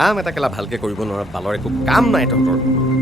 কাম এটা কেলা ভালকৈ কৰিব নোৱাৰা বালৰ একো কাম নাই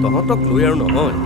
তহঁতক লৈ আৰু নহয়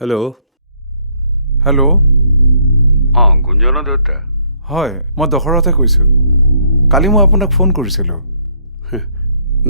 হেল্ল' হেল্ল' অঁ গুঞ্জনৰ দেউতা হয় মই দশৰথে কৈছোঁ কালি মই আপোনাক ফোন কৰিছিলোঁ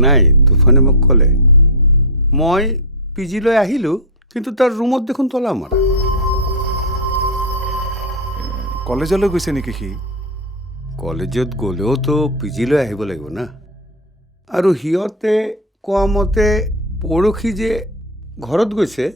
নাই তুফানে মোক ক'লে মই পি জিলৈ আহিলোঁ কিন্তু তাৰ ৰুমত দেখোন তলা মাৰা কলেজলৈ গৈছে নেকি সি কলেজত গ'লেওতো পি জিলৈ আহিব লাগিব না আৰু সিহঁতে কোৱা মতে পৰহি যে ঘৰত গৈছে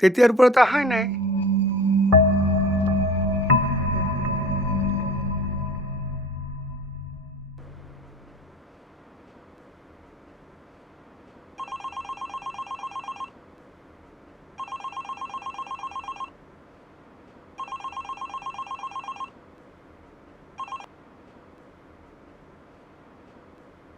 তেতিয়াৰ পৰা অহাই নাই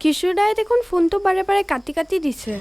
কিশোৰ দাই দেখোন ফোনটো বাৰে বাৰে কাটি কাটি দিছে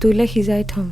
তোলে সিজাই থম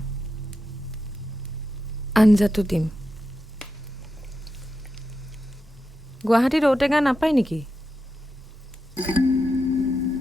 আঞ্জাটো দিম গুৱাহাটীত ঔটেঙা নাপায় নেকি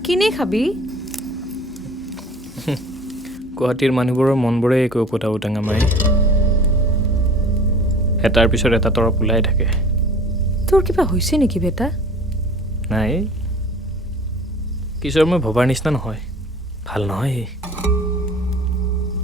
কিনি খাবি গুৱাহাটীৰ মানুহবোৰৰ মনবোৰে একো একোটা ঔটেঙা মাৰি এটাৰ পিছত এটা তৰপ ওলাই থাকে তোৰ কিবা হৈছে নেকি বেটা নাই কিশোৰ মই ভবাৰ নিচিনা নহয় ভাল নহয়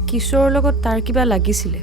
কিশোৰৰ লগত তাৰ কিবা লাগিছিলে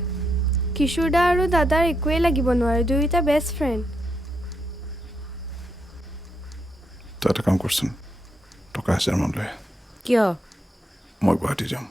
কিশোৰ দা আৰু দাদাৰ একোৱেই লাগিব নোৱাৰে দুয়োটা বেষ্ট ফ্ৰেণ্ড তই এটা কাম কৰচোন টকা 1000 মান লৈ কিয় মই গুৱাহাটী যাম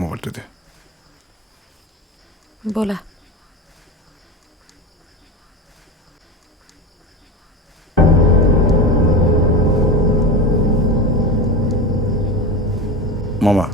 মোবাইলটো দে ব'লা মামা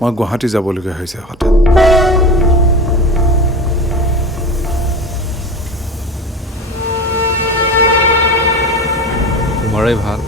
মই গুৱাহাটী যাবলগীয়া হৈছে হঠাৎ তোমাৰে ভাল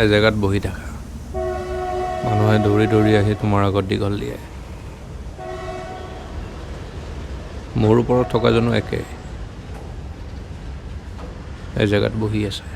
এই জেগাত বহি থাকা মানুহে দৌৰি দৌৰি আহি তোমাৰ আগত দীঘল দিয়ে মোৰ ওপৰত থকা জনো একে এই জেগাত বহি আছে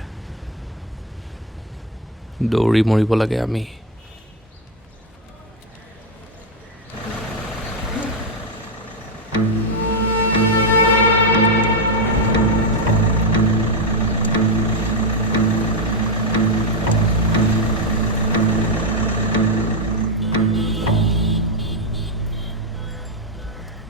দৌৰি মৰিব লাগে আমি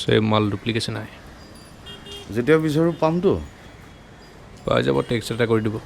চেম মাল ডুপ্লিকেশ্যন নাই যেতিয়া বিচাৰোঁ পামতো পাই যাব টেক্সট এটা কৰি দিব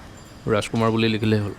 ৰাজকুমাৰ বুলি লিখিলেই হ'ল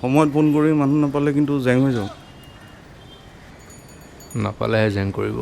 সময়ত ফোন কৰি মানুহ নাপালে কিন্তু জেং হৈ যাওঁ নাপালেহে জেং কৰিব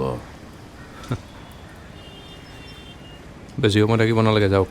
বেছি সময় থাকিব নালাগে যাওক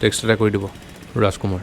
টেক্সট এটা কৰি দিব ৰাজকুমাৰ